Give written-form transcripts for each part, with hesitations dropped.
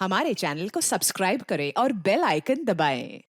हमारे चैनल को सब्सक्राइब करें और बेल आइकन दबाएं।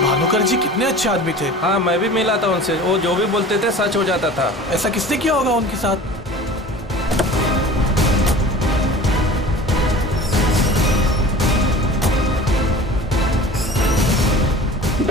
भानुकर जी कितने अच्छे आदमी थे। हाँ, मैं भी मिला था उनसे। वो जो भी बोलते थे सच हो जाता था। ऐसा किसने किया होगा उनके साथ?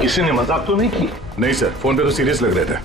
किसी ने मजाक तो नहीं की? नहीं सर, फोन पे तो सीरियस लग रहे थे।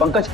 पंकज,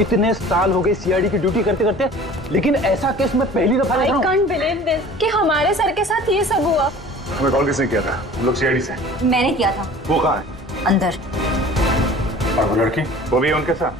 इतने साल हो गए सीआईडी की ड्यूटी करते करते, लेकिन ऐसा केस मैं पहली दफा देख रहा हूं। I can't believe this कि हमारे सर के साथ ये सब हुआ। हमें कॉल किसने किया था? हम लोग सीआईडी से। मैंने किया था। वो कहाँ है? अंदर। और वो लड़की, वो भी है उनके साथ?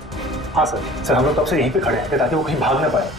हाँ सर हम लोग तब से यहीं पे खड़े हैं ताकि वो कहीं भाग ना पाए।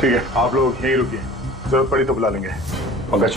ठीक है, आप लोग यहीं रुकिए, जरूरत पड़ी तो बुला लेंगे। पंकज।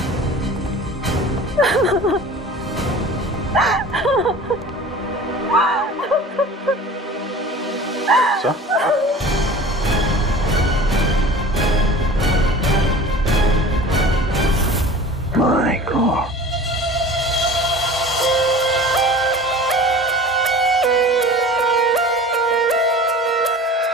My god.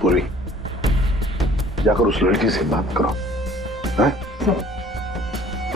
पूरी, जाकर उस लड़की से बात करो। हैं?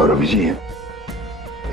और अभी जी,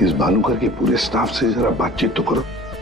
इस भानुकर के पूरे स्टाफ से जरा बातचीत तो करो,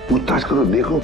पूछताछ करो, देखो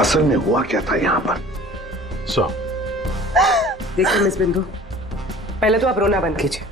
असल में हुआ क्या था यहाँ पर। देखिए मिस बिंदु, पहले तो आप रोना बंद कीजिए।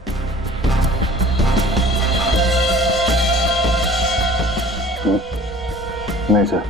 नहीं सर,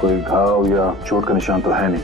कोई घाव या चोट का निशान तो है नहीं।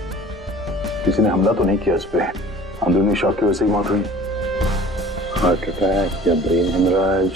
किसी ने हमला तो नहीं किया इस पे। अंदरूनी शॉक की वजह से ही मौत हुई। हार्ट अटैक या ब्रेन हेमराज?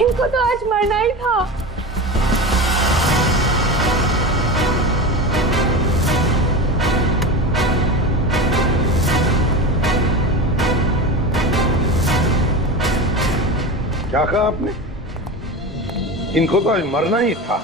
इनको तो आज मरना ही था। क्या कहा आपने? इनको तो आज मरना ही था।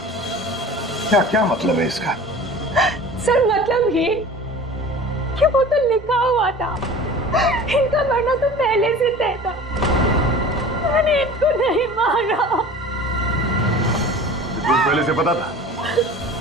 क्या क्या मतलब है इसका? सर मतलब ये कि वो तो लिखा हुआ था, इनका मरना तो पहले से तय था। मैंने इनको नहीं मारा। तुझे पहले से पता था?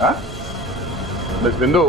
हाँ? मिस बिंदु,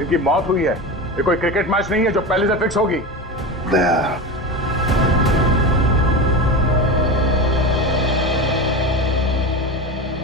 इनकी मौत हुई है। ये कोई क्रिकेट मैच नहीं है जो पहले से फिक्स होगी। दया,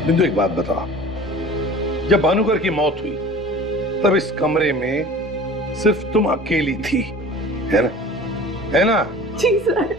बिंदु एक बात बताओ, जब भानुकर की मौत हुई तब इस कमरे में सिर्फ तुम अकेली थी, है ना? है ना? जी सर।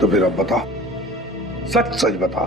तो फिर अब बताओ, सच सच बताओ,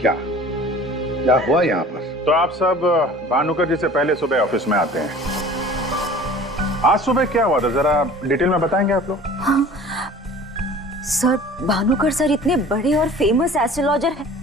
क्या क्या हुआ यहाँ पर? तो आप सब भानुकर जी से पहले सुबह ऑफिस में आते हैं। आज सुबह क्या हुआ था, जरा डिटेल में बताएंगे आप लोग? हाँ सर, भानुकर सर इतने बड़े और फेमस एस्ट्रोलॉजर हैं।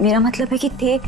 मेरा मतलब है कि थे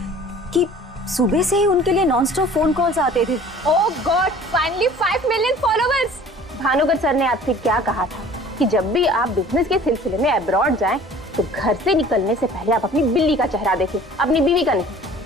कि सुबह से ही उनके लिए नॉनस्टॉप फोन कॉल्स आते थे। Oh god, finally 5 million followers. Bhanukar sir ने आपसे क्या कहा था कि जब भी आप बिजनेस के सिलसिले में अब्रॉड जाएं तो घर से निकलने से पहले आप अपनी बिल्ली का चेहरा देखें, अपनी बीवी का नहीं।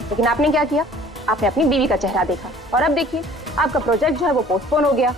लेकिन आपने क्या किया? आपने अपनी बीवी का चेहरा देखा और अब देखिए आपका प्रोजेक्ट जो है वो पोस्टपोन हो गया।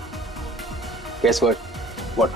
Guess what? What?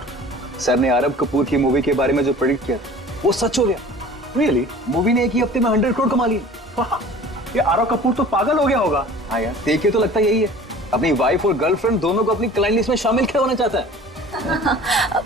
सर ने आरब कपूर की मूवी के बारे में जो प्रेडिक्ट किया वो सच हो गया। Really? मूवी ने एक ही हफ्ते में 100 करोड़ कमा लिए। ये आरव कपूर तो पागल हो गया होगा। हाँ यार, देखिए तो लगता यही है। अपनी वाइफ और गर्लफ्रेंड दोनों को अपनी क्लाइंट लिस्ट में शामिल करवाना चाहता है।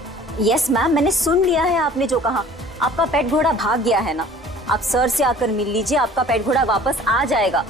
यस मैम, मैंने सुन लिया है आपने जो कहा। आपका पेट घोड़ा भाग गया है ना, आप सर से आकर मिल लीजिए, आपका पेट घोड़ा वापस आ जाएगा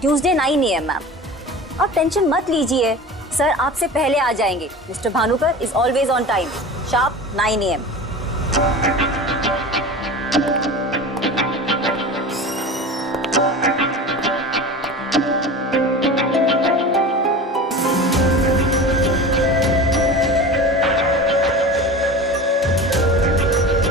ट्यूसडे 9 AM मैम। आप टेंशन मत लीजिए, सर आपसे पहले आ जाएंगे। Mister Bhanukar is always on time, sharp 9 AM।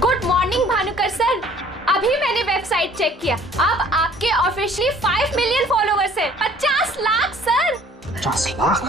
Good morning Bhanukar sir, अभी मैंने वेबसाइट चेक किया। अब आपके ऑफिशियली 5 मिलियन फॉलोअर्स हैं। 50 लाख सर। 50 लाख?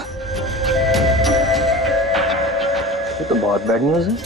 ये तो बहुत बैड न्यूज है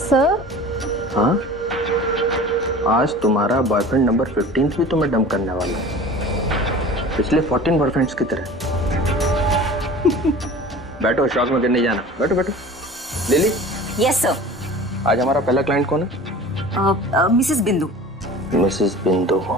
सर। हाँ, आज तुम्हारा बॉयफ्रेंड नंबर 15 भी तुम्हें डंप करने वाला है, पिछले 14 बॉयफ्रेंड्स की तरह। बैठो, शॉक में करने जाना। बैठो बैठो। लिली। Yes sir. आज हमारा पहला क्लाइंट कौन है? मिसेस बिंदु। मिसेस बिंदु को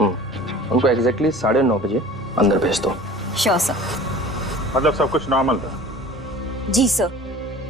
उनको एग्जैक्टली 9:30 बजे अंदर भेज दो। Sure sir. मतलब सब कुछ नॉर्मल था? जी सर,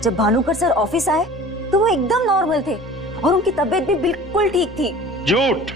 जब भानुकर सर ऑफिस आए तो वो एकदम नॉर्मल थे और उनकी तबीयत भी बिल्कुल ठीक थी। झूठ!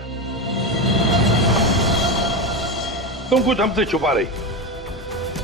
तुम कुछ हमसे छुपा रही।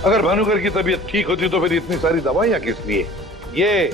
अगर भानुकर की तबीयत ठीक होती तो फिर इतनी सारी दवाइयां किस लिए? ये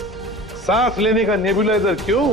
सांस लेने का नेबुलाइजर क्यों?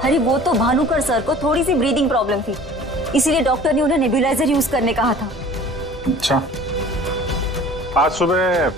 अरे वो तो भानुकर सर को थोड़ी सी ब्रीदिंग प्रॉब्लम थी, इसीलिए डॉक्टर ने उन्हें नेबुलाइजर यूज करने कहा था। अच्छा, आज सुबह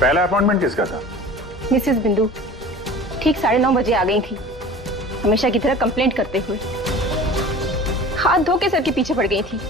पहला अपॉइंटमेंट किसका था? मिसेस बिंदु ठीक 9:30 बजे आ गई थी, हमेशा की तरह कंप्लेंट करते हुए हाथ धो के सर के पीछे पड़ गई थी।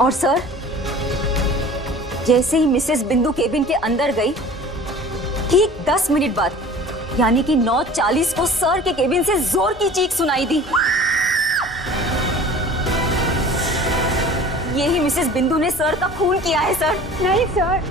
और सर जैसे ही मिसेस बिंदु केबिन के अंदर गई, ठीक 10 मिनट बाद यानी कि 9:40 को सर के केबिन से जोर की चीख सुनाई दी। यही मिसेस बिंदु ने सर का खून किया है सर। नहीं सर,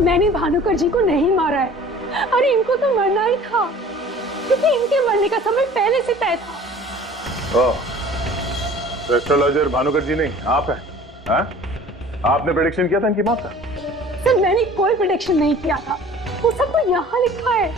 मैंने भानुकर जी को नहीं मारा है। अरे इनको तो मरना ही था, क्योंकि इनके मरने का समय पहले से तय था। एस्ट्रोलॉजर भानुकर जी नहीं, आप हैं? आपने प्रेडिक्शन किया था इनकी मौत का? सर मैंने कोई प्रेडिक्शन नहीं किया था, वो सब तो यहाँ लिखा है।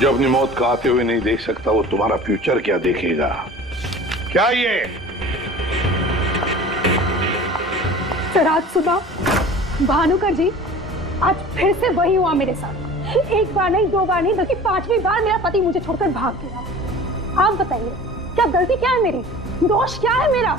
जो अपनी मौत को आते हुए नहीं देख सकता वो तुम्हारा फ्यूचर क्या देखेगा? क्या ये? सर आज सुबह भानुकर जी, आज फिर से वही हुआ मेरे साथ। एक बार नहीं, 2 बार नहीं, बल्कि 5वीं बार मेरा पति मुझे छोड़कर भाग गया। आप बताइए क्या गलती क्या है मेरी? दोष क्या है मेरा?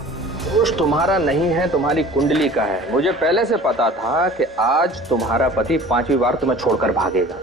दोष तुम्हारा नहीं है, तुम्हारी कुंडली का है। मुझे पहले से पता था कि आज तुम्हारा पति 5वीं बार तुम्हें छोड़कर भागेगा,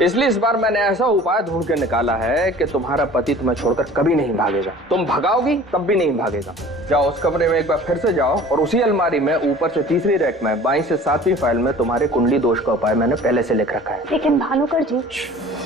इसलिए इस बार मैंने ऐसा उपाय ढूंढ के निकाला है कि तुम्हारा पति तुम्हें छोड़कर कभी नहीं भागेगा। तुम भगाओगी तब भी नहीं भागेगा। जाओ उस कमरे में एक बार फिर से जाओ और उसी अलमारी में ऊपर से 3री रैक में 22 से 7वीं फाइल में तुम्हारे कुंडली दोष का उपाय मैंने पहले से लिख रखा है। लेकिन भानुकर जी।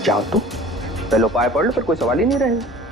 जाओ तुम पहले उपाय पढ़ लो, फिर कोई सवाल ही नहीं रहेगा।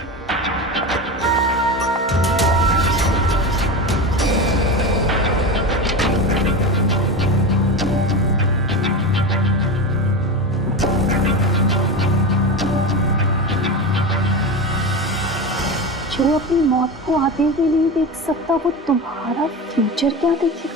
जो अपनी मौत को आते हुए नहीं देख सकता वो तुम्हारा फ्यूचर क्या देखेगा?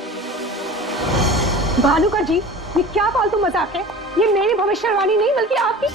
भानुकर जी, ये क्या फालतू मजाक है? ये मेरी भविष्यवाणी नहीं बल्कि आपकी।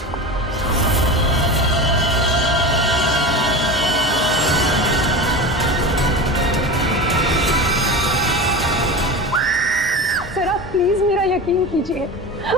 सर आप प्लीज मेरा यकीन कीजिए।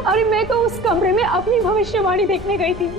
अरे मैं तो उस कमरे में अपनी भविष्यवाणी देखने गई थी।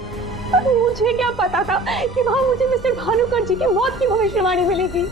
मुझे क्या पता था कि वहां मुझे मिस्टर भानुकर जी की मौत की भविष्यवाणी मिलेगी।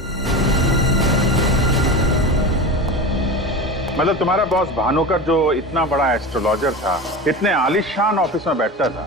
मतलब तुम्हारा बॉस भानुकर जो इतना बड़ा एस्ट्रोलॉजर था, इतने आलीशान ऑफिस में बैठता था,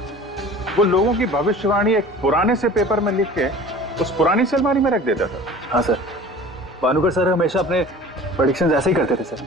वो लोगों की भविष्यवाणी एक पुराने से पेपर में लिख के उस पुरानी से अलमारी में रख देता था। हाँ सर, भानुकर सर हमेशा अपने प्रेडिक्शंस ऐसे ही करते थे सर।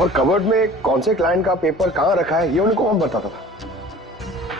और कबर्ड में कौन से क्लाइंट का पेपर कहाँ रखा है ये उनको कौन बताता था?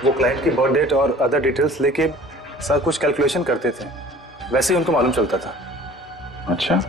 वो क्लाइंट की बर्थ डेट और अदर डिटेल्स लेके सर कुछ कैलकुलेशन करते थे, वैसे ही उनको मालूम चलता था। अच्छा,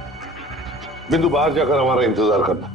बिंदु बाहर जाकर हमारा इंतजार करना।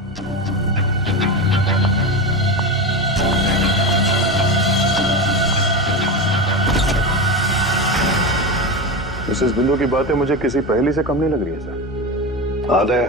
मिसेस बिंदु की बातें मुझे किसी पहेली से कम नहीं लग रही है सर। आदय,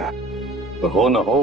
पर हो न हो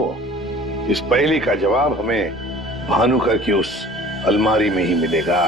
इस पहेली का जवाब हमें भानुकर की उस अलमारी में ही मिलेगा।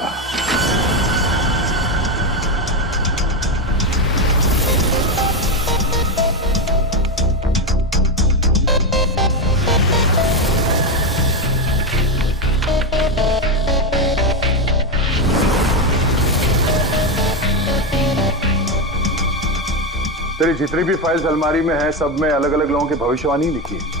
तेरी जितनी भी फाइल्स अलमारी में है, सब में अलग अलग लोगों की भविष्यवाणी लिखी है।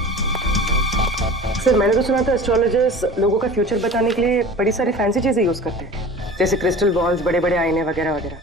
सर मैंने तो सुना था एस्ट्रोलॉजर्स लोगों का फ्यूचर बताने के लिए बड़ी सारी फैंसी चीजें यूज करते हैं, जैसे क्रिस्टल बॉल्स, बड़े बड़े आईने वगैरह वगैरह।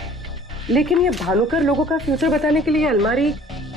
लेकिन ये भानुकर लोगों का फ्यूचर बताने के लिए अलमारी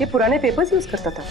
ये पुराने पेपर्स यूज करता था,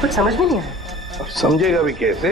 कुछ समझ में नहीं आया। अब समझेगा भी कैसे?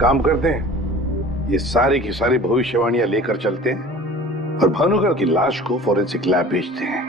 काम करते हैं, ये सारी की सारी भविष्यवाणियां लेकर चलते हैं और भानुकर की लाश को फॉरेंसिक लैब भेजते हैं।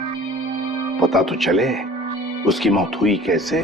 पता तो चले उसकी मौत हुई कैसे।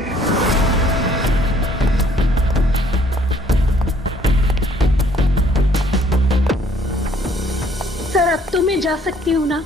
सर आप अब तो मैं जा सकती हूँ ना?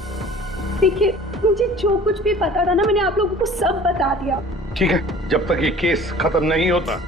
देखिए, मुझे जो कुछ भी पता था ना, मैंने आप लोगों को सब बता दिया। ठीक है, जब तक ये केस खत्म नहीं होता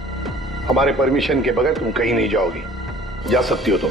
हमारे परमिशन के बगैर तुम कहीं नहीं जाओगी। जा सकती हो तुम।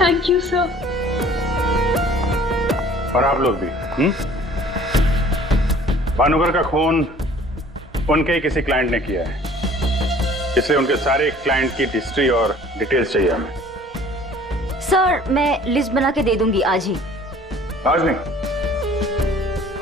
Thank you sir. और आप लोग भी। भानुकर का खून उनके ही किसी क्लाइंट ने किया है, इसलिए उनके सारे क्लाइंट की हिस्ट्री और डिटेल्स चाहिए हमें। सर, मैं लिस्ट बना के दे दूंगी आज ही। आज नहीं,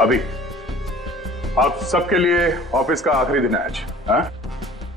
अभी। आप सबके लिए ऑफिस का आखिरी दिन है आज। हाँ?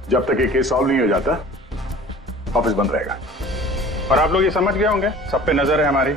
जब तक ये केस सॉल्व नहीं हो जाता ऑफिस बंद रहेगा। और आप लोग ये समझ गए होंगे, सब पे नजर है हमारी,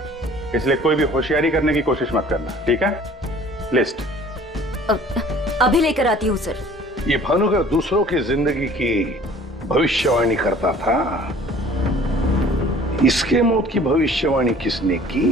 इसलिए कोई भी होशियारी करने की कोशिश मत करना, ठीक है? लिस्ट अभी लेकर आती हूँ सर। ये भानुकर दूसरों की जिंदगी की भविष्यवाणी करता था, इसके मौत की भविष्यवाणी किसने की?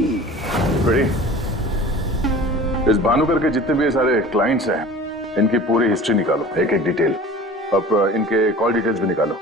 इस भानुकर के जितने भी सारे क्लाइंट्स हैं, इनकी पूरी हिस्ट्री निकालो, एक एक डिटेल। अब इनके कॉल डिटेल्स भी निकालो।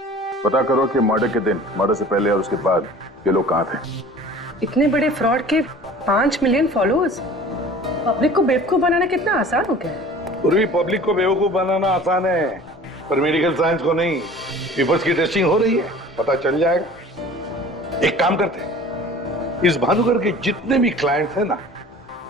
पता करो कि मर्डर के दिन, मर्डर से पहले और उसके बाद ये लोग कहाँ थे। इतने बड़े फ्रॉड के 5 मिलियन फॉलोअर्स, पब्लिक को बेवकूफ बनाना कितना आसान हो गया है। पूरी पब्लिक को बेवकूफ बनाना आसान है, पर मेडिकल साइंस को नहीं। पेपर्स की टेस्टिंग हो रही है, पता चल जाएगा। एक काम करते हैं, इस भानुकर के जितने भी क्लाइंट्स हैं ना,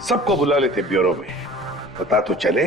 सबको बुला लेते ब्यूरो में। पता तो चले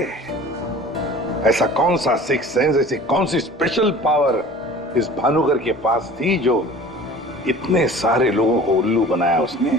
ऐसा कौन सा सिक्स सेंस, ऐसी कौन सी स्पेशल पावर इस भानुकर के पास थी जो इतने सारे लोगों को उल्लू बनाया उसने।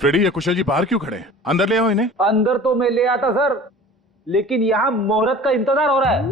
फ्रेडी या कुशल जी बाहर क्यों खड़े हैं? अंदर ले आओ इन्हें। अंदर तो मैं ले आता सर, लेकिन यहाँ मुहूर्त का इंतजार हो रहा है।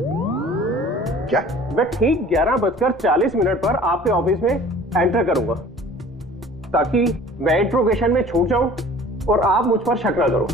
क्या? मैं ठीक 11:40 पर आपके ऑफिस में एंटर करूंगा, ताकि मैं इंट्रोगेशन में छूट जाऊं और आप मुझ पर शक न करो।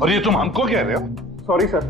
और ये तुम हमको कह रहे हो? Sorry sir.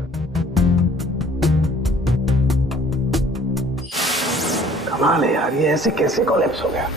कमाल है यार, ये ऐसे कैसे कोलैप्स हो गया?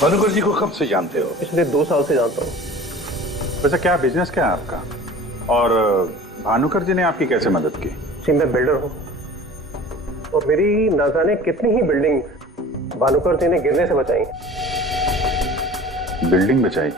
भानुकर जी को कब से जानते हो? पिछले 2 साल से जानता हूँ। वैसे क्या बिजनेस क्या है आपका? और भानुकर जी ने आपकी कैसे मदद की? जी मैं बिल्डर हूँ, और मेरी ना जाने कितनी ही बिल्डिंग भानुकर जी ने गिरने से बचाई। बिल्डिंग बचाई?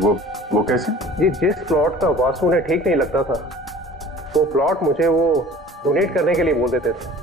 वो कैसे? जी, जिस प्लॉट का वास्तु ने ठीक नहीं लगता था, वो प्लॉट मुझे वो डोनेट करने के लिए बोल देते थे।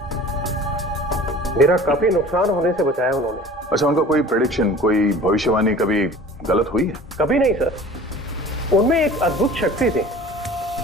मेरा काफी नुकसान होने से बचाया उन्होंने। अच्छा, उनका कोई प्रेडिक्शन, कोई भविष्यवाणी कभी गलत हुई है? कभी नहीं सर। उनमें एक अद्भुत शक्ति थी,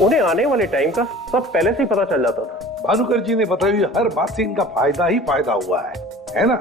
उन्हें आने वाले टाइम का सब पहले से ही पता चल जाता था। भानुकर जी ने बताई हर बात से इनका फायदा ही फायदा हुआ है ना?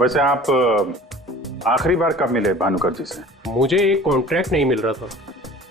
वैसे आप आखिरी बार कब मिले भानुकर जी से? मुझे एक कॉन्ट्रैक्ट नहीं मिल रहा था,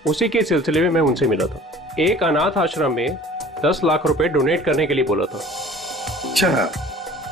उसी के सिलसिले में मैं उनसे मिला था। एक अनाथ आश्रम में 10 लाख रुपए डोनेट करने के लिए बोला था। अच्छा।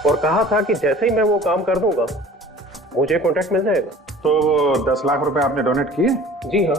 और कहा था कि जैसे ही मैं वो काम कर दूंगा मुझे कॉन्ट्रैक्ट मिल जाएगा। तो 10 लाख रुपए आपने डोनेट किए? जी हाँ।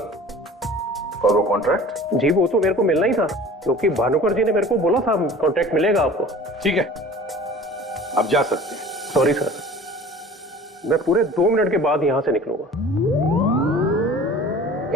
और वो कॉन्ट्रैक्ट? जी वो तो मेरे को मिलना ही था, क्योंकि भानुकर जी ने मेरे को बोला था कॉन्ट्रैक्ट मिलेगा आपको। ठीक है, आप जा सकते हैं। सॉरी सर, मैं पूरे 2 मिनट के बाद यहाँ से निकलूंगा।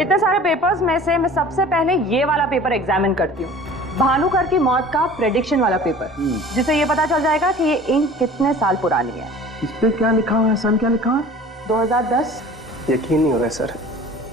इतने सारे पेपर्स में से मैं सबसे पहले ये वाला पेपर एग्जामिन करती हूँ, भानुकर की मौत का प्रेडिक्शन वाला पेपर, जिससे ये पता चल जाएगा कि ये इंक कितने साल पुरानी है। इस पे क्या लिखा हुआ है? सन क्या लिखा है? 2010। यकीन नहीं हो रहा है सर,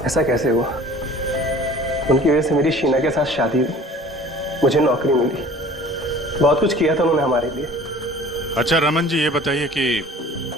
ऐसा कैसे हुआ? उनकी वजह से मेरी शीना के साथ शादी हुई, मुझे नौकरी मिली, बहुत कुछ किया था उन्होंने हमारे लिए। अच्छा रमन जी, ये बताइए कि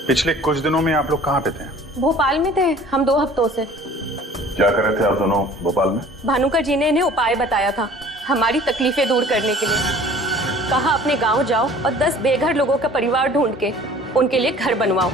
पिछले कुछ दिनों में आप लोग कहाँ पे थे? भोपाल में थे हम 2 हफ्तों से। क्या कर रहे थे आप दोनों भोपाल में? भानुकर जी ने इन्हें उपाय बताया था हमारी तकलीफें दूर करने के लिए। कहा अपने गांव जाओ और 10 बेघर लोगों का परिवार ढूंढ के उनके लिए घर बनवाओ।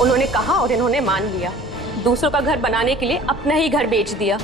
उन्होंने कहा और इन्होंने मान लिया। दूसरों का घर बनाने के लिए अपना ही घर बेच दिया।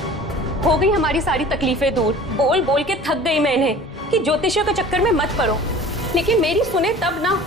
हो गई हमारी सारी तकलीफें दूर। बोल बोल के थक गई मैं इन्हें कि ज्योतिषियों के चक्कर में मत पड़ो, लेकिन मेरी सुने तब ना।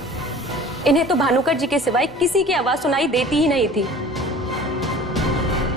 इन्हें तो भानुकर जी के सिवाय किसी की आवाज सुनाई देती ही नहीं थी।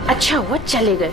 अच्छा हुआ चले गए,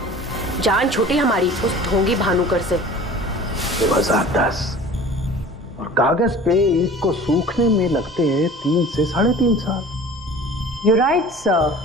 जान छूटी हमारी उस ढोंगी भानुकर से। 2010 और कागज पे ईंट को सूखने में लगते हैं 3 से 3.5 साल। You right sir.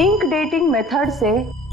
Ink dating method से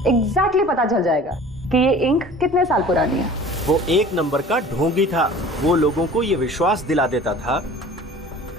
एग्जैक्टली पता चल जाएगा कि ये इंक कितने साल पुरानी है। वो एक नंबर का ढोंगी था। वो लोगों को ये विश्वास दिला देता था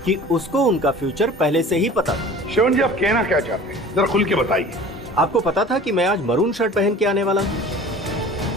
कि उसको उनका फ्यूचर पहले से ही पता था। श्रवण जी, आप कहना क्या चाहते हैं, जरा खुल के बताइए। आपको पता था कि मैं आज मरून शर्ट पहन के आने वाला हूँ?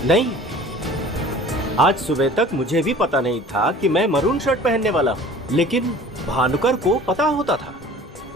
नहीं, आज सुबह तक मुझे भी पता नहीं था कि मैं मरून शर्ट पहनने वाला हूँ, लेकिन भानुकर को पता होता था,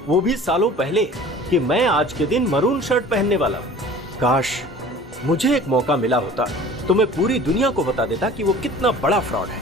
वो भी सालों पहले, कि मैं आज के दिन मरून शर्ट पहनने वाला हूँ। काश मुझे एक मौका मिला होता तो मैं पूरी दुनिया को बता देता कि वो कितना बड़ा फ्रॉड है।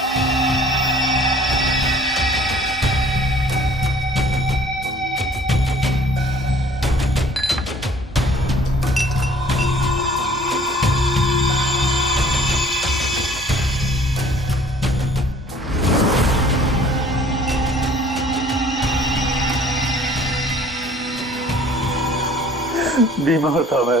बीमार था मैं,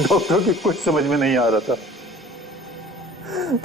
डॉक्टर की कुछ समझ में नहीं आ रहा था।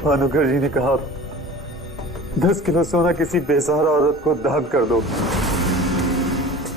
भानुकर जी ने कहा 10 किलो सोना किसी बेसहारा औरत को दान कर दो।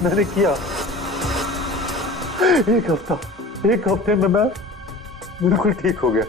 मैंने किया। एक हफ्ते में मैं बिल्कुल ठीक हो गया।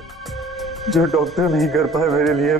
जो डॉक्टर नहीं कर पाए मेरे लिए,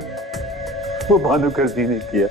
वो भानुकर जी ने किया।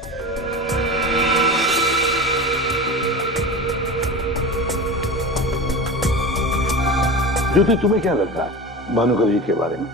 ज्योति, तुम्हें क्या लगता है भानुकर जी के बारे में?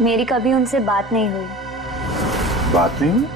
मेरी कभी उनसे बात नहीं हुई। बात नहीं हुई?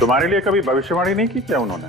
तुम्हारे लिए कभी भविष्यवाणी नहीं की क्या उन्होंने?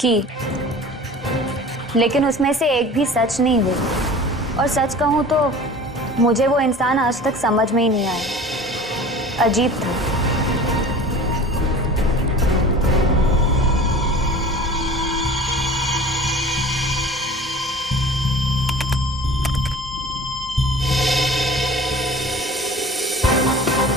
की, लेकिन उसमें से एक भी सच नहीं हुई। और सच कहूं तो मुझे वो इंसान आज तक समझ में ही नहीं आया। अजीब था।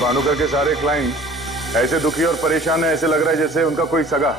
भानुकर के सारे क्लाइंट ऐसे दुखी और परेशान है, ऐसे लग रहा है जैसे उनका कोई सगा,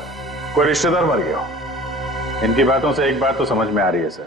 कोई रिश्तेदार मर गया हो। इनकी बातों से एक बात तो समझ में आ रही है सर,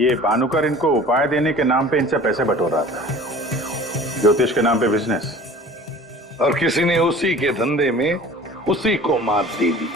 ये भानुकर इनको उपाय देने के नाम पे इनसे पैसे बटोर रहा था, ज्योतिष के नाम पे बिजनेस, और किसी ने उसी के धंधे में उसी को मात दे दी।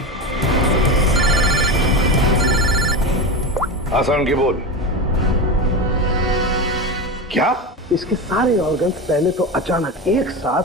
आसान के बोल। क्या? इसके सारे ऑर्गन्स पहले तो अचानक एक साथ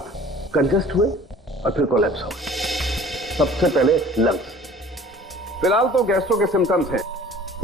कंजस्ट हुए और फिर कोलैप्स हो गए। सबसे पहले लंग्स। फिलहाल तो गैस्ट्रो के सिम्टम्स हैं।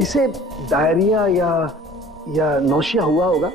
इसे डायरिया या नौशिया हुआ होगा।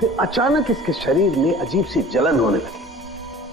फिर अचानक इसके शरीर में अजीब सी जलन होने लगी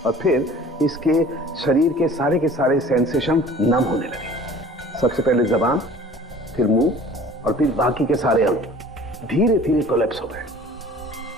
और फिर इसके शरीर के सारे सेंसेशन नम होने लगे। सबसे पहले जबान, फिर मुंह और फिर बाकी के सारे अंग धीरे धीरे कोलैप्स हो गए।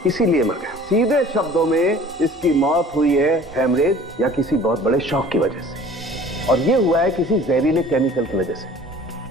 इसीलिए मर गया। सीधे शब्दों में इसकी मौत हुई है हेमरेज या किसी बहुत बड़े शॉक की वजह से, और ये हुआ है किसी जहरीले केमिकल की वजह से।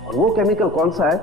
और वो केमिकल कौन सा है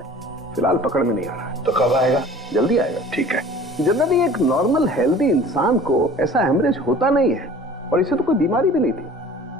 फिलहाल पकड़ में नहीं आ रहा है। तो कब आएगा? जल्दी आएगा। ठीक है। जनरली एक नॉर्मल हेल्दी इंसान को ऐसा हेमरेज होता नहीं है, और इसे तो कोई बीमारी भी नहीं थी,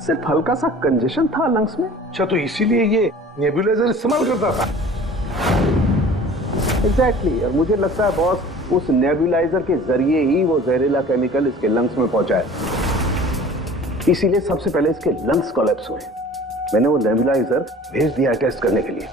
सिर्फ हल्का सा कंजेशन था लंग्स में। अच्छा, तो इसीलिए ये नेबुलाइजर इस्तेमाल करता था? एग्जैक्टली। और मुझे लगता है बॉस, उस नेबुलाइजर के जरिए ही वो जहरीला केमिकल इसके लंग्स में पहुंचा है। इसीलिए सबसे पहले इसके लंग्स कोलैप्स हुए। मैंने वो नेबुलाइजर भेज दिया टेस्ट करने के लिए।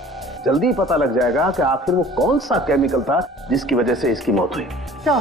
जल्दी पता लग जाएगा कि आखिर वो कौन सा केमिकल था जिसकी वजह से इसकी मौत हुई। सर,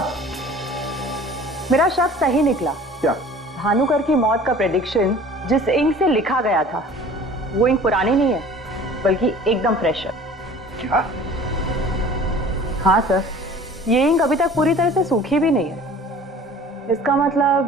मेरा शक सही निकला। क्या? भानुकर की मौत का प्रेडिक्शन जिस इंक से लिखा गया था वो इंक पुरानी नहीं है, बल्कि एकदम फ्रेश है। क्या? हाँ सर, ये इंक अभी तक पूरी तरह से सूखी भी नहीं है। इसका मतलब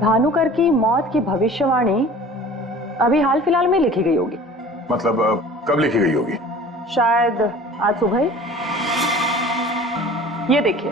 भानुकर की मौत की भविष्यवाणी अभी हाल फिलहाल में लिखी गई होगी। मतलब कब लिखी गई होगी? शायद आज सुबह ही। ये देखिए,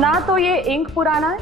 ना तो ये इंक पुराना है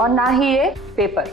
और ना ही ये पेपर।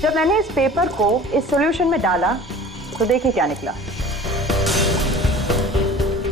जब मैंने इस पेपर को इस सॉल्यूशन में डाला तो देखिए क्या निकला।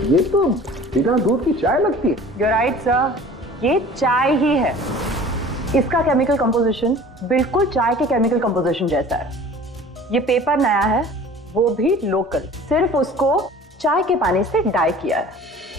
ये तो बिना दूध की चाय लगती है। You're right, sir. ये चाय ही है। इसका केमिकल कंपोजिशन बिल्कुल चाय के केमिकल कंपोजिशन जैसा है। ये पेपर नया है, वो भी लोकल, सिर्फ उसको चाय के पानी से डाई किया है।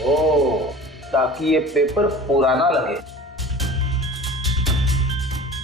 ओह, ताकि ये पेपर पुराना लगे।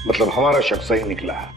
मतलब हमारा शक सही निकला है।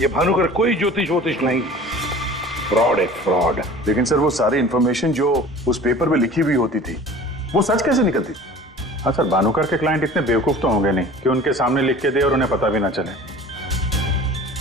ये भानुकर कोई ज्योतिष वोतिष नहीं, फ्रॉड है फ्रॉड। लेकिन सर वो सारी इंफॉर्मेशन जो उस पेपर में लिखी हुई होती थी वो सच कैसे निकलती? हाँ सर, भानुकर के क्लाइंट इतने बेवकूफ तो होंगे नहीं कि उनके सामने लिख के दे और उन्हें पता भी ना चले।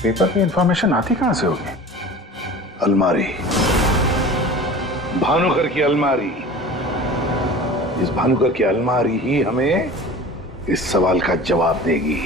पेपर में इंफॉर्मेशन आती कहां से होगी? अलमारी, भानुकर की अलमारी। इस भानुकर की अलमारी ही हमें इस सवाल का जवाब देगी।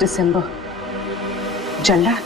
दिसंबर। जल्लाद,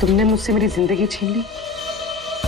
तुमने मुझसे मेरी जिंदगी छीन ली,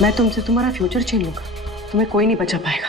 मैं तुमसे तुम्हारा फ्यूचर छीन लूंगा। तुम्हें कोई नहीं बचा पाएगा।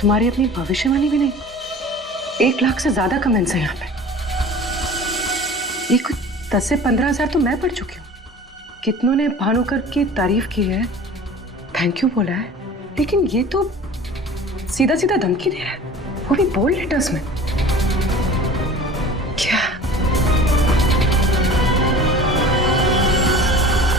तुम्हारी अपनी भविष्यवाणी भी नहीं। 1 लाख से ज्यादा कमेंट्स हैं यहाँ पे। ये कुछ 10 से 15 हजार तो मैं पढ़ चुकी हूँ। कितनों ने भानुकर की तारीफ की है, थैंक यू बोला है, लेकिन ये तो सीधा सीधा धमकी दे रहा है, वो भी बोल्ड लेटर्स में।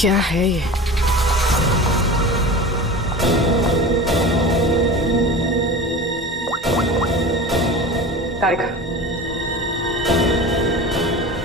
क्या है ये? तारिका,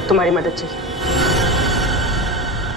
तुम्हारी मदद चाहिए।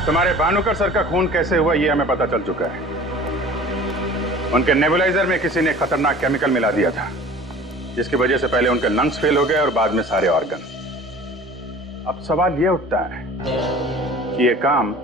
तुम्हारे भानुकर सर का खून कैसे हुआ ये हमें पता चल चुका है। उनके नेबुलाइजर में किसी ने खतरनाक केमिकल मिला दिया था, जिसकी वजह से पहले उनके लंग्स फेल हो गए और बाद में सारे ऑर्गन। अब सवाल ये उठता है कि ये काम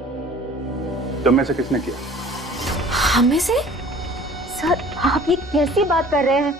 तुम में से किसने किया? हमें से? सर, आप ये कैसी बात कर रहे हैं?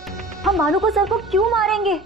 हम भानुकर सर को क्यों मारेंगे?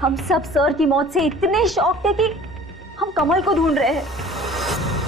हम सब सर की मौत से इतने शॉक थे कि हम कमल को ढूंढ रहे हैं।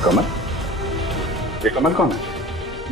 कमल? ये कमल कौन है?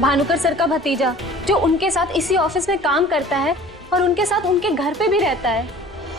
भानुकर सर का भतीजा, जो उनके साथ इसी ऑफिस में काम करता है और उनके साथ उनके घर पे भी रहता है।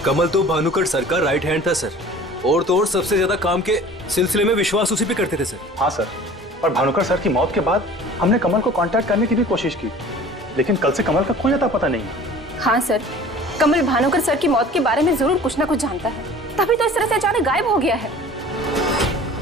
कमल तो भानुकर सर का राइट हैंड था सर, और तो और सबसे ज्यादा काम के सिलसिले में विश्वास उसी पे करते थे सर। हाँ सर, और भानुकर सर की मौत के बाद हमने कमल को कांटेक्ट करने की भी कोशिश की, लेकिन कल से कमल का कोई अता पता नहीं है। हाँ सर, कमल भानुकर सर की मौत के बारे में जरूर कुछ ना कुछ जानता है, तभी तो इस तरह से अचानक गायब हो गया है।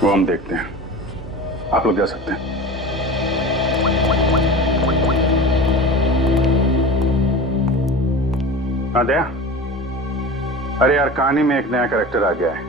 वो हम देखते हैं, आप लोग जा सकते हैं। हाँ दया, अरे यार कहानी में एक नया कैरेक्टर आ गया है,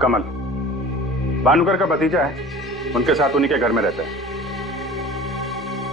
कमल। भानुकर का भतीजा है, उनके साथ उन्हीं के घर में रहता है।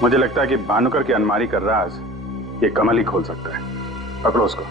मुझे लगता है कि भानुकर की अलमारी का राज ये कमल ही खोल सकता है। पकड़ो उसको।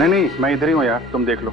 नहीं, मैं इधर ही हूं यार, तुम देख लो।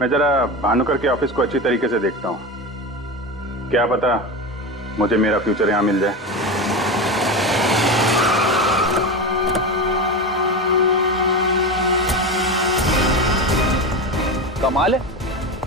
मैं जरा भानुकर के ऑफिस को अच्छी तरीके से देखता हूं, क्या पता मुझे मेरा फ्यूचर यहां मिल जाए। कमाल है,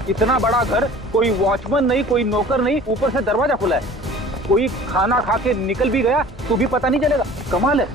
इतना बड़ा घर, कोई वॉचमैन नहीं, कोई नौकर नहीं, ऊपर से दरवाजा खुला है। कोई खाना खा के निकल भी गया तो भी पता नहीं चलेगा। कमाल है।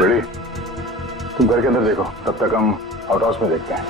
रेडी? तुम घर के अंदर देखो, तब तक हम आउट हाउस में देखते हैं।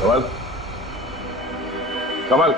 कमल, कमल,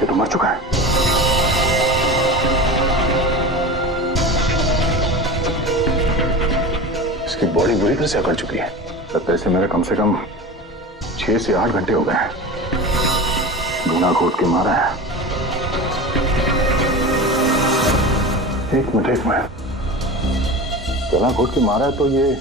ये तो मर चुका है। इसकी बॉडी बुरी तरह से अकड़ चुकी है। लगता है इसे मेरे कम से कम 6 से 8 घंटे हो गए हैं। गला घोट के मारा है। एक मिनट गला घोट के मारा है तो ये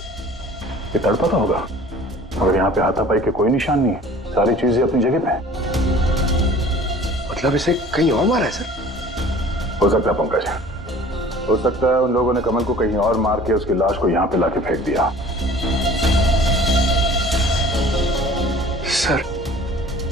तड़पता होगा। और यहाँ पे हाथापाई के कोई निशान नहीं, सारी चीजें अपनी जगह पे हैं। मतलब इसे कहीं और मारा है सर? हो सकता है पंकज, हो सकता है उन लोगों ने कमल को कहीं और मार के उसकी लाश को यहाँ पे लाके फेंक दिया। सर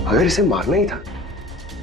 अगर इसे मारना ही था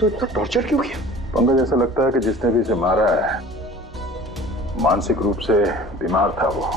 तो इतना टॉर्चर क्यों किया? पंकज, ऐसा लगता है कि जिसने भी इसे मारा है मानसिक रूप से बीमार था वो,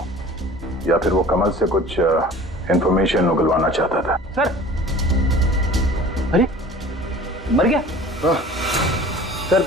या फिर वो कमल से कुछ इंफॉर्मेशन उगलवाना चाहता था। सर अरे मर गया? हाँ। सर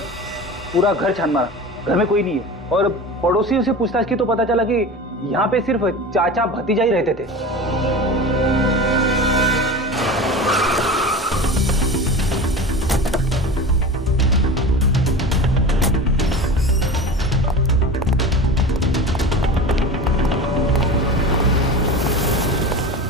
पूरा घर छान मारा, घर में कोई नहीं है, और पड़ोसियों से पूछताछ की तो पता चला कि यहाँ पे सिर्फ चाचा भतीजा ही रहते थे।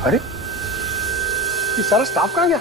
अरे ये सारा स्टाफ कहाँ गया?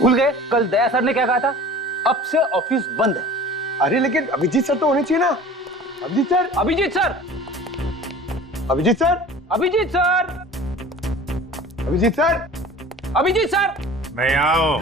भूल गए कल दया सर ने क्या कहा था? अब से ऑफिस बंद है। अरे लेकिन अभिजीत सर तो होने चाहिए ना। Abhijit sir, Abhijit sir, Abhijit sir, Abhijit sir, Abhijit sir, Abhijit sir, मैं आओ।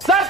सर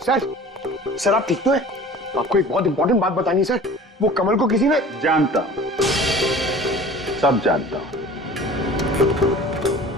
सर, सर आप ठीक तो है? आपको एक बहुत इंपॉर्टेंट बात बतानी है सर। वो कमल को किसी ने... जानता हूं, सब जानता हूं।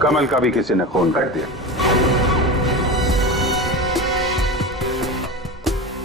कमल का भी किसी ने खून कर दिया।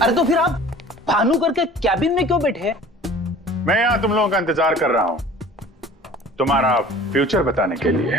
अरे तो फिर आप भानुकर के कैबिन में क्यों बैठे हैं? मैं यहां तुम लोगों का इंतजार कर रहा हूं, तुम्हारा फ्यूचर बताने के लिए।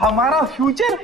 हमारा फ्यूचर?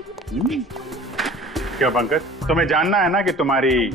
क्यों पंकज, तुम्हें जानना है ना कि तुम्हारी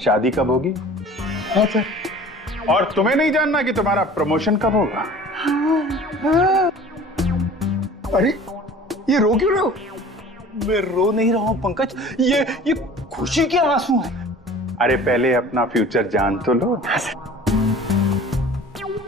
शादी कब होगी? हाँ सर। और तुम्हें नहीं जानना कि तुम्हारा प्रमोशन कब होगा? अरे ये रो क्यों रहे हो? मैं रो नहीं रहा हूं पंकज, ये खुशी के आंसू हैं। अरे पहले अपना फ्यूचर जान तो लो।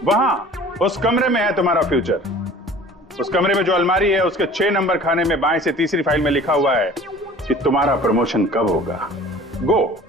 वहां उस कमरे में है तुम्हारा फ्यूचर। उस कमरे में जो अलमारी है उसके 6 नंबर खाने में बाएं से तीसरी फाइल में लिखा हुआ है कि तुम्हारा प्रमोशन कब होगा। गो।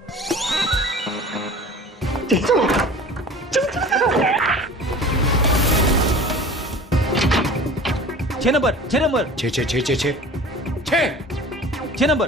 6 नंबर, 6 नंबर, 6 नंबर,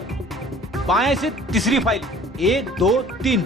बाएं से तीसरी फाइल, 1 2 3।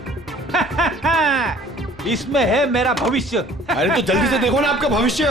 इसमें है मेरा भविष्य। अरे तो जल्दी से देखो ना आपका भविष्य।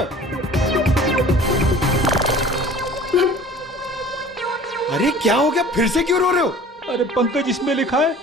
अरे क्या हो गया, फिर से क्यों रो रहे हो? अरे पंकज, इसमें लिखा है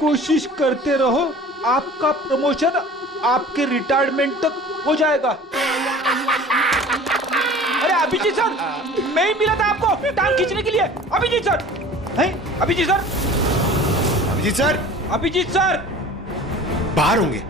कोशिश करते रहो, आपका प्रमोशन आपके रिटायरमेंट तक हो जाएगा। अरे अभिजीत सर, मैं ही मिला था आपको टांग खींचने के लिए। अभिजीत सर, हैं? Abhijit sir, Abhijit sir, Abhijit sir बाहर होंगे।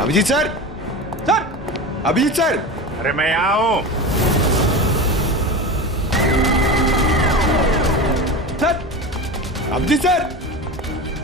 Abhijit sir, sir, Abhijit sir. अरे मैं यहाँ हूं। Sir, Abhijit sir,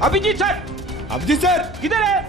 Abhijit sir, Abhijit sir किधर है?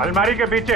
अलमारी के पीछे।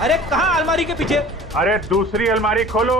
अरे कहाँ अलमारी के पीछे? अरे दूसरी अलमारी खोलो।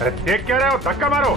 अरे देख क्या रहे हो, धक्का मारो।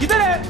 किधर है?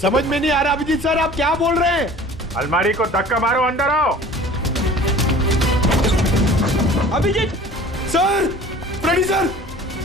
समझ में नहीं आ रहा अभिजीत सर, आप क्या बोल रहे हैं? अलमारी को धक्का मारो, अंदर आओ। Abhijit sir, Freddy sir,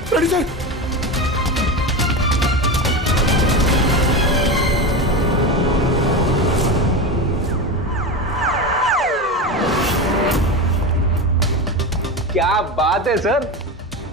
Freddy sir. क्या बात है सर,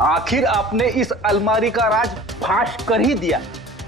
आखिर आपने इस अलमारी का राज फाश कर ही दिया।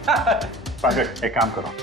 पंकज, एक काम करो,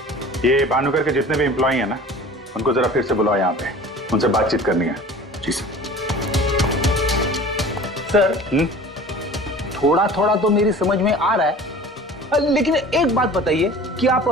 ये भानुकर के जितने भी एम्प्लॉय हैं ना, उनको जरा फिर से बुलाओ यहाँ पे, उनसे बातचीत करनी है। जी सर। सर, थोड़ा थोड़ा तो मेरी समझ में आ रहा है, लेकिन एक बात बताइए कि आप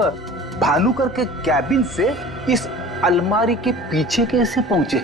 भानुकर के कैबिन से इस अलमारी के पीछे कैसे पहुंचे?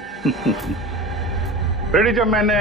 रेडी, जब मैंने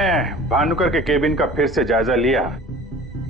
भानुकर के केबिन का फिर से जायजा लिया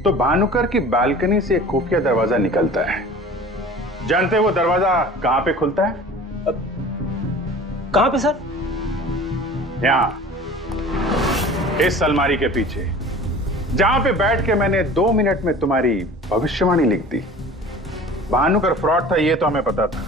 तो भानुकर की बालकनी से एक खुफिया दरवाजा निकलता है। जानते हैं वो दरवाजा कहां पे खुलता है? कहां पे सर? यहां, इस अलमारी के पीछे, जहां पे बैठ के मैंने 2 मिनट में तुम्हारी भविष्यवाणी लिख दी। भानुकर फ्रॉड था ये तो हमें पता था,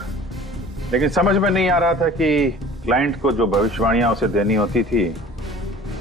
लेकिन समझ में नहीं आ रहा था कि क्लाइंट को जो भविष्यवाणियां उसे देनी होती थी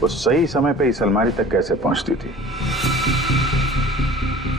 वो सही समय पे इस अलमारी तक कैसे पहुंचती थी।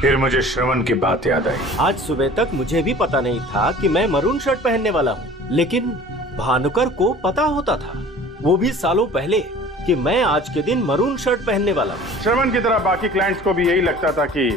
फिर मुझे श्रवण की बात याद आई। आज सुबह तक मुझे भी पता नहीं था कि मैं मरून शर्ट पहनने वाला हूँ, लेकिन भानुकर को पता होता था, वो भी सालों पहले, कि मैं आज के दिन मरून शर्ट पहनने वाला हूँ। श्रवण की तरह बाकी क्लाइंट्स को भी यही लगता था कि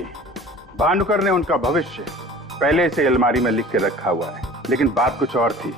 भानुकर ने उनका भविष्य पहले से अलमारी में लिख के रखा हुआ है, लेकिन बात कुछ और थी।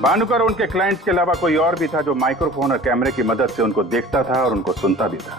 भानुकर उनके क्लाइंट्स के अलावा कोई और भी था जो माइक्रोफोन और कैमरे की मदद से उनको देखता था और उनको सुनता भी था।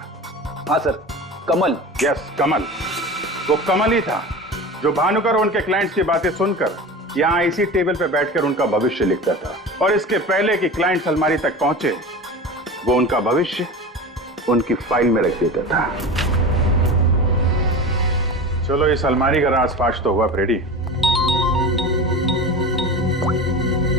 हाँ सर, कमल। यस, कमल। वो कमल ही था जो भानुकर उनके क्लाइंट्स की बातें सुनकर यहाँ इसी टेबल पे बैठकर उनका भविष्य लिखता था, और इसके पहले कि क्लाइंट्स अलमारी तक पहुंचे वो उनका भविष्य उनकी फाइल में रख देता था। चलो, इस अलमारी का राज फाश तो हुआ फ्रेडी।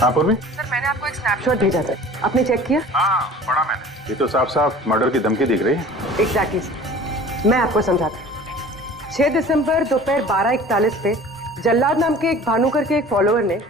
हाँ पूर्वी? सर, मैंने आपको एक स्नैपशॉट भेजा था, आपने चेक किया? हाँ, पढ़ा मैंने। ये तो साफ साफ मर्डर की धमकी दिख रही है। एग्जैक्टली सर, मैं आपको समझाता हूँ। 6 दिसंबर दोपहर 12:41 पे जल्लाद नाम के एक भानुकर के एक फॉलोअर ने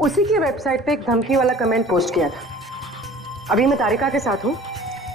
उसी की वेबसाइट पे एक धमकी वाला कमेंट पोस्ट किया था। अभी मैं तारिका के साथ हूँ,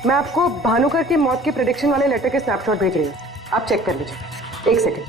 मैं आपको भानुकर की मौत के प्रेडिक्शन वाले लेटर के स्नैपशॉट भेज रही हूँ, आप चेक कर लीजिए। 1 सेकेंड।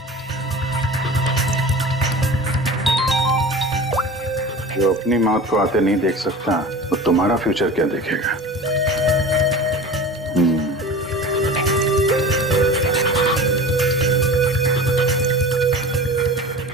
जो अपनी मौत को आते नहीं देख सकता वो तुम्हारा फ्यूचर क्या देखेगा?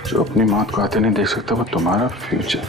जो अपनी मौत को आते नहीं देख सकता वो तुम्हारा फ्यूचर।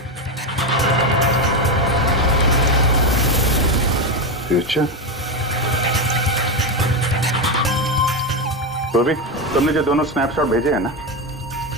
तो भी तुमने जो दोनों स्नैपशॉट भेजे हैं ना,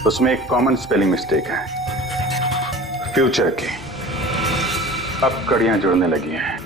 उसमें एक कॉमन स्पेलिंग मिस्टेक है, फ्यूचर की। अब कड़ियां जुड़ने लगी हैं।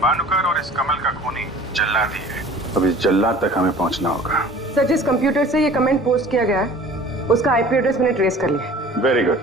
भानुकर और इस कमल का खूनी जल्लाद ही है। अब इस जल्लाद तक हमें पहुंचना होगा। सर, जिस कंप्यूटर से ये कमेंट पोस्ट किया गया है उसका आईपी एड्रेस मैंने ट्रेस कर लिया। Very good.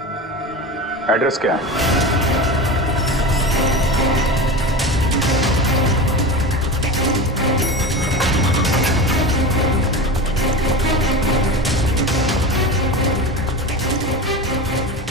एड्रेस क्या है?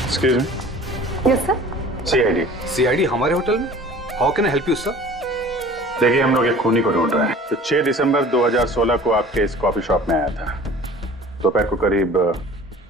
Excuse me. Yes sir. CID. CID हमारे होटल में? How can I help you sir? देखिए, हम लोग एक खूनी को ढूंढ रहे हैं तो 6 दिसंबर 2016 को आपके इस कॉफी शॉप में आया था, दोपहर को करीब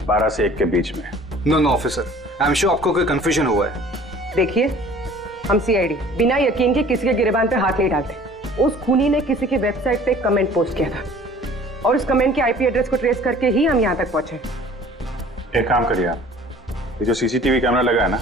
12 से 1 के बीच में। No officer, I am sure आपको कोई कंफ्यूजन हुआ है। देखिए, हम सीआईडी बिना यकीन के किसी के गिरेबान पे हाथ नहीं डालते। उस खूनी ने किसी की वेबसाइट पे एक कमेंट पोस्ट किया था और उस कमेंट के आईपी एड्रेस को ट्रेस करके ही हम यहाँ तक पहुंचे। एक काम करिए आप, ये जो सीसीटीवी कैमरा लगा है ना,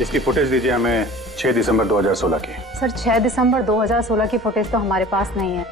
इसकी फुटेज दीजिए हमें 6 दिसंबर 2016 की। सर, 6 दिसंबर 2016 की फुटेज तो हमारे पास नहीं है,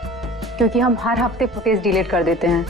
क्योंकि हम हर हफ्ते फुटेज डिलीट कर देते हैं।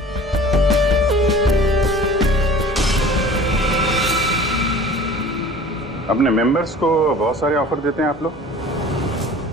अपने मेंबर्स को बहुत सारे ऑफर देते हैं आप लोग?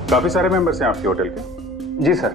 काफी सारे मेंबर्स हैं आपके होटल के? जी सर।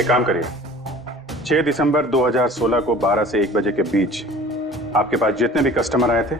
एक काम करिए, 6 दिसंबर 2016 को 12 से 1 बजे के बीच आपके पास जितने भी कस्टमर आए थे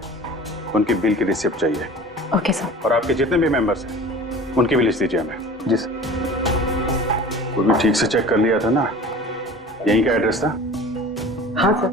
उनकी बिल की रिसिप्ट चाहिए। Okay sir. और आपके जितने भी मेंबर्स हैं उनकी भी लिस्ट दीजिए हमें। जी सर। वो भी ठीक से चेक कर लिया था ना? यहीं का एड्रेस था? हाँ सर।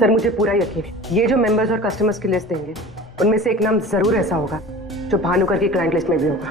सर, मुझे पूरा यकीन है ये जो मेंबर्स और कस्टमर्स की लिस्ट देंगे उनमें से एक नाम जरूर ऐसा होगा जो भानुकर की क्लाइंट लिस्ट में भी होगा।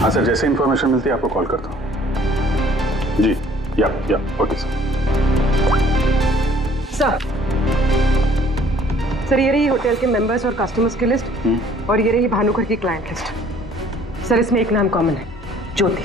हाँ सर, जैसे इंफॉर्मेशन मिलती है आपको कॉल करता हूँ। जी, या ओके सर। सर, ये रही होटल के मेंबर्स और कस्टमर्स की लिस्ट और ये रही भानुकर की क्लाइंट लिस्ट। सर, इसमें एक नाम कॉमन है, ज्योति।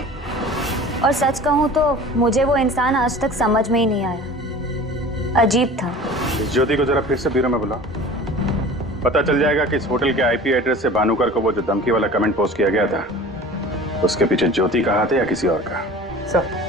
और सच कहूँ तो मुझे वो इंसान आज तक समझ में ही नहीं आया, अजीब था। इस ज्योति को जरा फिर से ब्यूरो में बुलाओ, पता चल जाएगा कि इस होटल के आईपी एड्रेस से भानुकर को वो जो धमकी वाला कमेंट पोस्ट किया गया था उसके पीछे ज्योति का हाथ है या किसी और का। सर।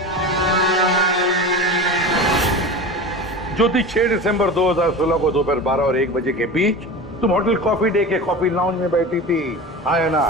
ज्योति 6 दिसंबर 2016 को दोपहर 12 और 1 बजे के बीच तुम होटल कॉफी डे के कॉफी लाउंज में बैठी थी, आया ना?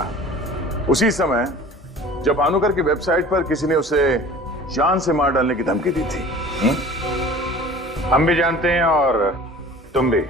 उसी समय जब भानुकर की वेबसाइट पर किसी ने उसे जान से मार डालने की धमकी दी थी। हम भी जानते हैं और तुम भी।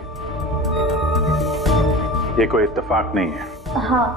ये कोई इत्तेफाक नहीं है। हाँ,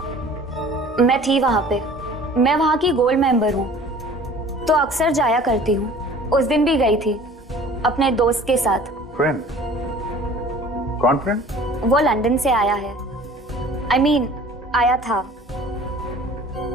मैं थी वहां पे। मैं वहां की गोल्ड मेंबर हूँ, तो अक्सर जाया करती हूँ। उस दिन भी गई थी अपने दोस्त के साथ। फ्रेंड? कौन फ्रेंड? वो लंदन से आया है। I mean, आया था।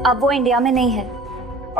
अब वो इंडिया में नहीं है।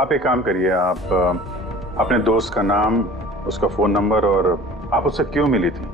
आप एक काम करिए, आप अपने दोस्त का नाम, उसका फोन नंबर और आप उससे क्यों मिली थी,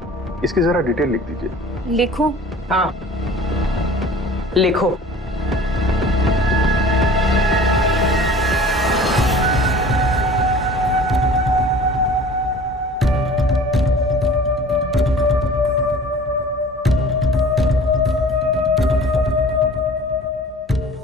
इसकी जरा डिटेल लिख दीजिए। लिखूं? हाँ, लिखो।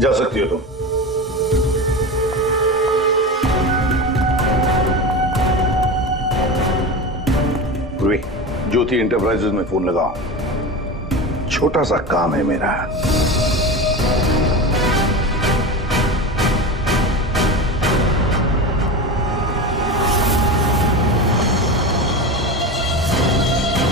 जा सकती हो तुम। पूर्वी, ज्योति इंटरप्राइजेज में फोन लगाओ, छोटा सा काम है मेरा।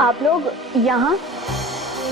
आप लोग यहाँ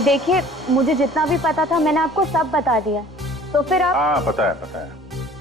देखिए, मुझे जितना भी पता था मैंने आपको सब बता दिया। तो फिर आप? हाँ, पता है पता है।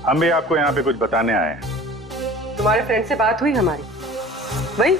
हम भी आपको यहाँ पे कुछ बताने आए हैं। तुम्हारे फ्रेंड से बात हुई हमारी, वही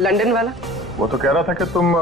लंदन वाला। वो तो कह रहा था कि तुम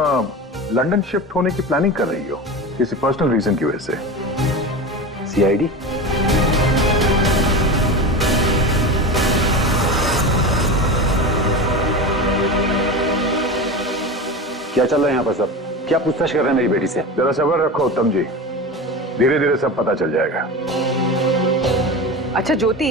लंदन शिफ्ट होने की प्लानिंग कर रही हो किसी पर्सनल रीजन की वजह से। CID? क्या चल रहा है यहाँ पर सब? क्या पूछताछ कर रहे हैं मेरी बेटी से? जरा सब्र रखो उत्तम जी, धीरे धीरे सब पता चल जाएगा। अच्छा ज्योति,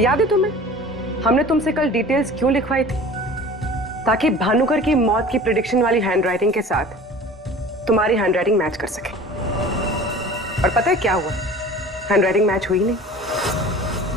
याद है तुम्हें हमने तुमसे कल डिटेल्स क्यों लिखवाई थी? ताकि भानुकर की मौत की प्रेडिक्शन वाली हैंडराइटिंग के साथ तुम्हारी हैंडराइटिंग मैच कर सके। और पता है क्या हुआ? हैंडराइटिंग मैच हुई नहीं।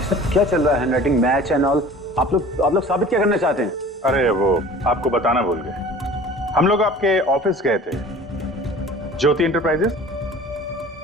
सब क्या चल रहा है? Handwriting match and all? आप लोग साबित क्या करना चाहते हैं? अरे वो आपको बताना भूल गए, हम लोग आपके ऑफिस गए थे, ज्योति इंटरप्राइजेस।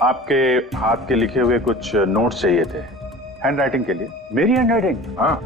आपके हाथ के लिखे हुए कुछ नोट्स चाहिए थे हैंडराइटिंग के लिए। मेरी हैंडराइटिंग? हाँ,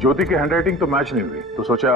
ज्योति की हैंडराइटिंग तो मैच नहीं हुई, तो सोचा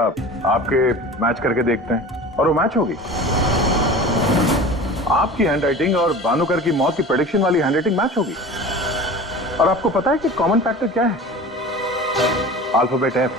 आपके मैच करके देखते हैं, और वो मैच होगी। आपकी हैंडराइटिंग और भानुकर की मौत की प्रेडिक्शन वाली हैंडराइटिंग मैच होगी। और आपको पता है कि कॉमन फैक्टर क्या है? Alphabet F।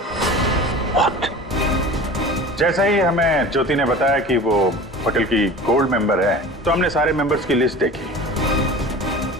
जैसा ही हमें ज्योति ने बताया कि वो होटल की गोल्ड मेंबर है, तो हमने सारे मेंबर्स की लिस्ट देखी,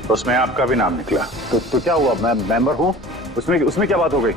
तो उसमें आपका भी नाम निकला। तो क्या हुआ? मैं मेंबर हूँ, उसमें क्या बात हो गई?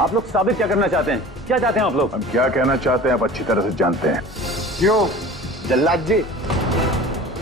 आप लोग साबित क्या करना चाहते हैं? क्या चाहते हैं आप लोग? हम क्या कहना चाहते हैं आप अच्छी तरह से जानते हैं। क्यों जल्लाद जी?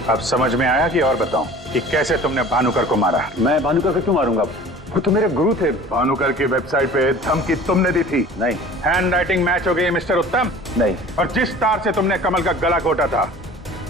अब समझ में आया कि और बताऊं कि कैसे तुमने भानुकर को मारा? मैं भानुकर को क्यों मारूंगा? वो तो मेरे गुरु थे। भानुकर की वेबसाइट पे धमकी तुमने दी थी। नहीं। हैंडराइटिंग मैच हो गई मिस्टर उत्तम। नहीं। और जिस तार से तुमने कमल का गला घोटा था,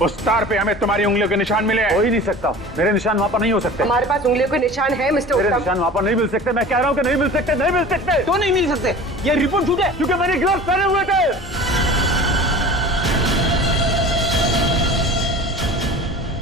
उस तार पे हमें तुम्हारी उंगलियों के निशान मिले। हो ही नहीं सकता, मेरे निशान वहां पर नहीं हो सकते। हमारे पास उंगलियों के निशान है मिस्टर उत्तम। मेरे निशान वहां पर नहीं मिल सकते। मैं कह रहा हूँ कि नहीं मिल सकते, नहीं मिल सकते। तो नहीं मिल सकते, ये रिपोर्ट झूठ है, क्योंकि मैंने ग्लव्स पहने हुए थे।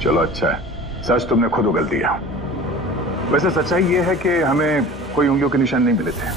चलो अच्छा है, सच तुमने खुद उगल दिया। वैसे सच्चाई ये है कि हमें कोई उंगलियों के निशान नहीं मिले थे।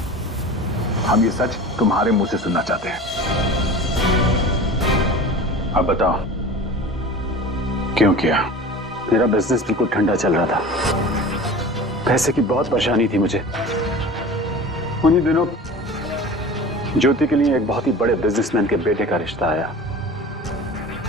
हम ये सच तुम्हारे मुंह से सुनना चाहते हैं। अब बताओ क्यों किया? मेरा बिजनेस बिल्कुल ठंडा चल रहा था, पैसे की बहुत परेशानी थी मुझे। उन्हीं दिनों ज्योति के लिए एक बहुत ही बड़े बिजनेसमैन के बेटे का रिश्ता आया।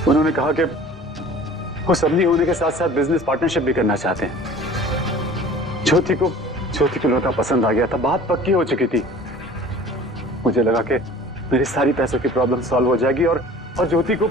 उन्होंने कहा कि वो समधी होने के साथ साथ बिजनेस पार्टनरशिप भी करना चाहते हैं। ज्योति को लड़का पसंद आ गया था, बात पक्की हो चुकी थी। मुझे लगा कि मेरी सारी पैसों की प्रॉब्लम सॉल्व हो जाएगी और ज्योति को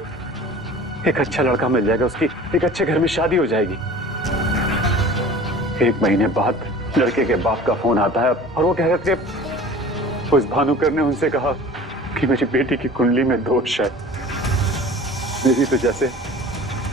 एक अच्छा लड़का मिल जाएगा, उसकी एक अच्छे घर में शादी हो जाएगी। 1 महीने बाद लड़के के बाप का फोन आता है और वो कह रहे थे उस भानुकर ने उनसे कहा कि मेरी बेटी की कुंडली में दोष है। मेरी तो जैसे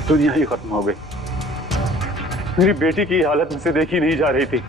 दुनिया ही खत्म हो गई। मेरी बेटी की हालत मुझसे देखी नहीं जा रही थी।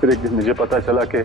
फिर एक दिन मुझे पता चला कि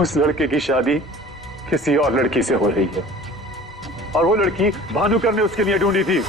उस लड़के की शादी किसी और लड़की से हो रही है और वो लड़की भानुकर ने उसके लिए ढूंढी थी।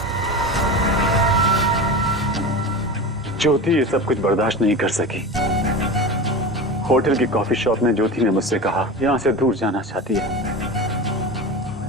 ज्योति ये सब कुछ बर्दाश्त नहीं कर सकी। होटल की कॉफी शॉप में ज्योति ने मुझसे कहा यहां से दूर जाना चाहती है,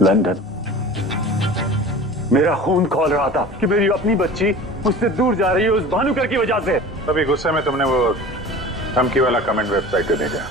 लंदन। मेरा खून खौल रहा था कि मेरी अपनी बच्ची मुझसे दूर जा रही है उस भानुकर की वजह से। तभी गुस्से में तुमने वो धमकी वाला कमेंट वेबसाइट पे भेजा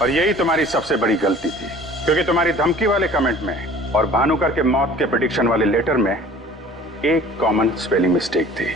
और यही तुम्हारी सबसे बड़ी गलती थी, क्योंकि तुम्हारी धमकी वाले कमेंट में और भानुकर के मौत के प्रेडिक्शन वाले लेटर में एक कॉमन स्पेलिंग मिस्टेक थी,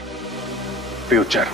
फ्यूचर।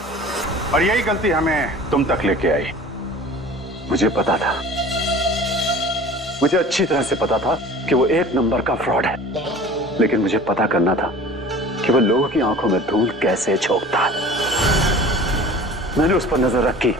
और यही गलती हमें तुम तक लेके आई। मुझे पता था, मुझे अच्छी तरह से पता था कि वो एक नंबर का फ्रॉड है, लेकिन मुझे पता करना था कि वो लोगों की आंखों में धूल कैसे झोंकता है। मैंने उस पर नजर रखी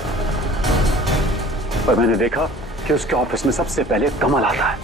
और मैंने देखा कि उसके ऑफिस में सबसे पहले कमल आता है।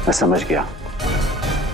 मैं समझ गया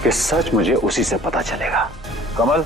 कि सच मुझे उसी से पता चलेगा। कमल,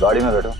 गाड़ी में बैठो,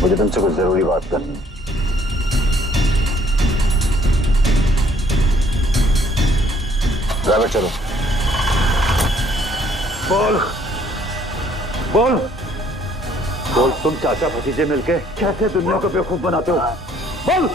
मुझे तुमसे कुछ जरूरी बात करनी है। ड्राइवर चलो। बोल बोल बोल, तुम चाचा भतीजे मिलके कैसे दुनिया को बेवकूफ बनाते हो? बोल।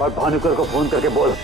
और भानुकर को फोन करके बोल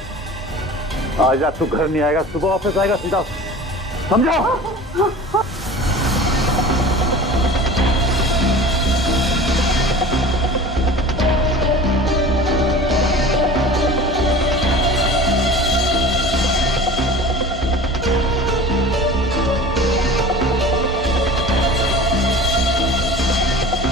आज रात तू घर नहीं आएगा, सुबह ऑफिस आएगा सीधा, समझो?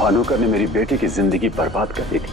भानुकर ने मेरी बेटी की जिंदगी बर्बाद कर दी थी,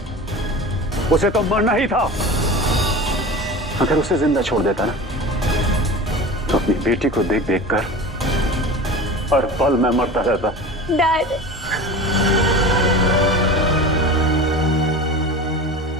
उसे तो मरना ही था। अगर उसे जिंदा छोड़ देता ना तो अपनी बेटी को देख देख कर हर पल मैं मरता रहता। डैड,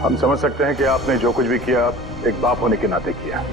हम समझ सकते हैं कि आपने जो कुछ भी किया एक बाप होने के नाते किया,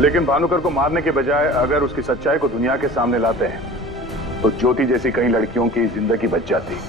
लेकिन भानुकर को मारने के बजाय अगर उसकी सच्चाई को दुनिया के सामने लाते हैं तो ज्योति जैसी कई लड़कियों की जिंदगी बच जाती।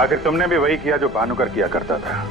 आखिर तुमने भी वही किया जो भानुकर किया करता था।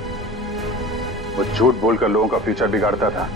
वो झूठ बोलकर लोगों का फ्यूचर बिगाड़ता था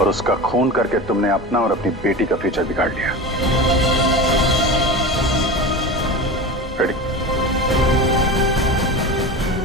और उसका खून करके तुमने अपना और अपनी बेटी का फ्यूचर बिगाड़ लिया। रेडी?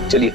चलिए।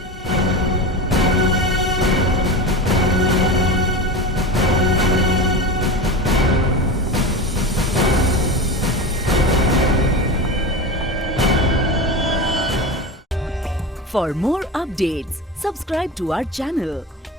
For more updates, subscribe to our channel,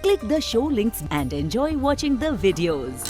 click the show links and enjoy watching the videos.